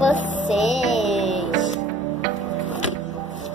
vocês.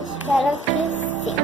Espero que sim.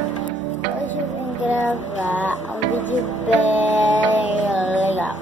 Hoje eu vim gravar um vídeo bem legal,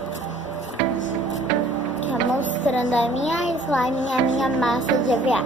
que é mostrando a minha slime e a minha massa de EVA.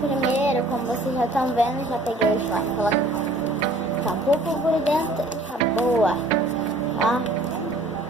Primeiro, como vocês já estão vendo, já peguei a slime. Tá um pouco por dentro, tá boa.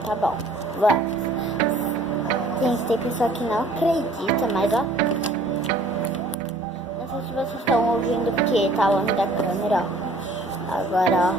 Tá bom, vamos. Gente, tem pessoa que não acredita, mas ó. Não sei se vocês estão ouvindo porque tá longe da câmera, ó. Agora, ó.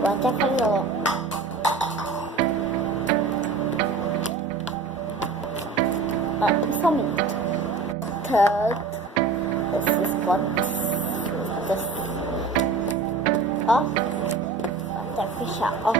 Vou até fazer, ó. Só um minuto. Cut esses potes. Ó. Vou até fechar, ó.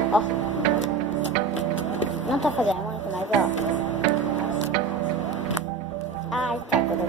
Não tá fazendo muito, mas ó. Ai, tá tudo.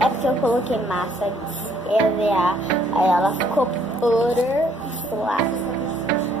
É porque eu coloquei massa de EVA, aí ela ficou butter slime.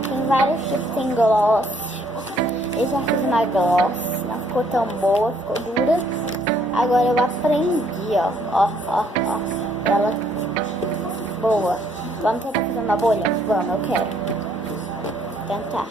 Tem vários tipos, tem gloss. Eu já fiz uma gloss, não ficou tão boa, ficou dura. Agora eu aprendi, ó. Ela boa. Vamos tentar fazer uma bolha? Vamos, eu quero tentar.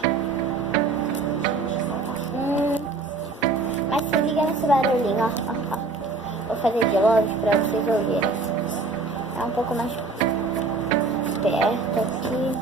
Mas se liga nesse barulhinho, ó. Vou fazer de longe pra vocês ouvirem. É um pouco mais perto aqui.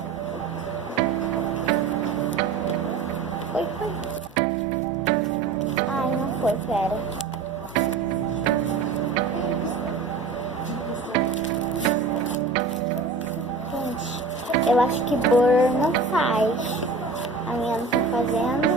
Foi. Ai, não foi, pera. Gente, eu acho que burr não faz. A minha não tá fazendo.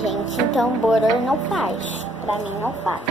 Gente, então butter não faz. Pra mim não faz.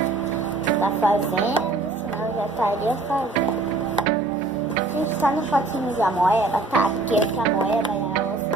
Tá fazendo, senão já estaria fazendo. Gente, tá no potinho de amoeba, tá? Porque essa amoeba é a nossa.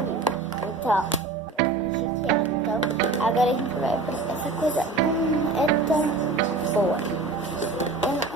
Então, agora a gente vai pra essa coisa. É tão boa.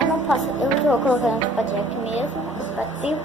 Eu não posso. Eu tô colocando esse potinho aqui mesmo. Bateu.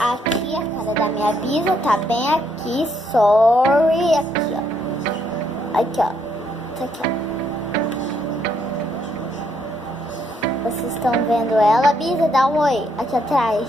Aqui a cara da minha bisa tá bem aqui, sorry, aqui ó, tá aqui ó. Vocês estão vendo ela, bisa? Dá um oi, aqui atrás,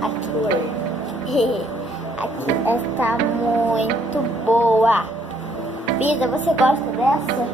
aqui oi. Aqui, essa tá muito boa. Bisa, você gosta dessa?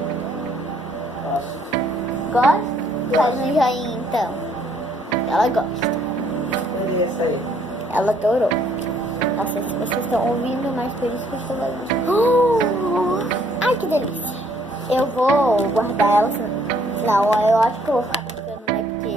Gosta? Faz um joinha então. Ela gosta. Essa aí. Ela adorou. Não sei se vocês estão ouvindo, mas por isso que eu estou fazendo. Ai, que delícia. Eu vou guardar ela. Não, eu acho que eu vou ficar brincando, né? Porque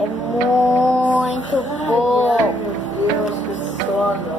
é muito bom. Meu Deus, que sono.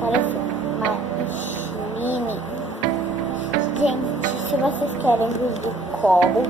Parece uma slime. Gente, se vocês querem vídeo como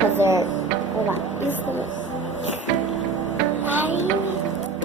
fazer uma slime,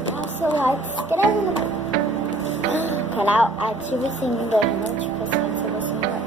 dá o seu like, se inscreve no canal, ative o sininho das notificações se você não.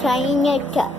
Joinha, tchau.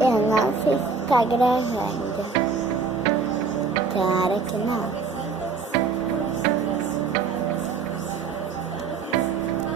Eu não sei se tá gravando. Claro que não.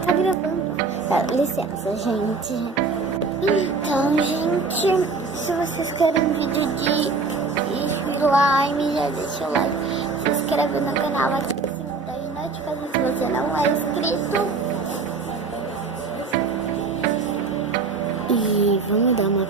Tá gravando. Tá, licença, gente. Então, gente, se vocês querem vídeo de slime, já deixa o like, se inscreve no canal, ativa o sininho das notificações se você não é inscrito. E vamos dar um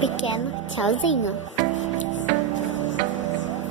pequeno tchauzinho.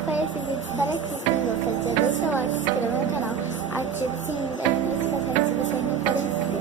Foi esse vídeo, espero que vocês tenham gostado. Já deixa o like, se inscreva no canal, ativa o sininho das notificações se você não for inscrito.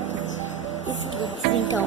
Então,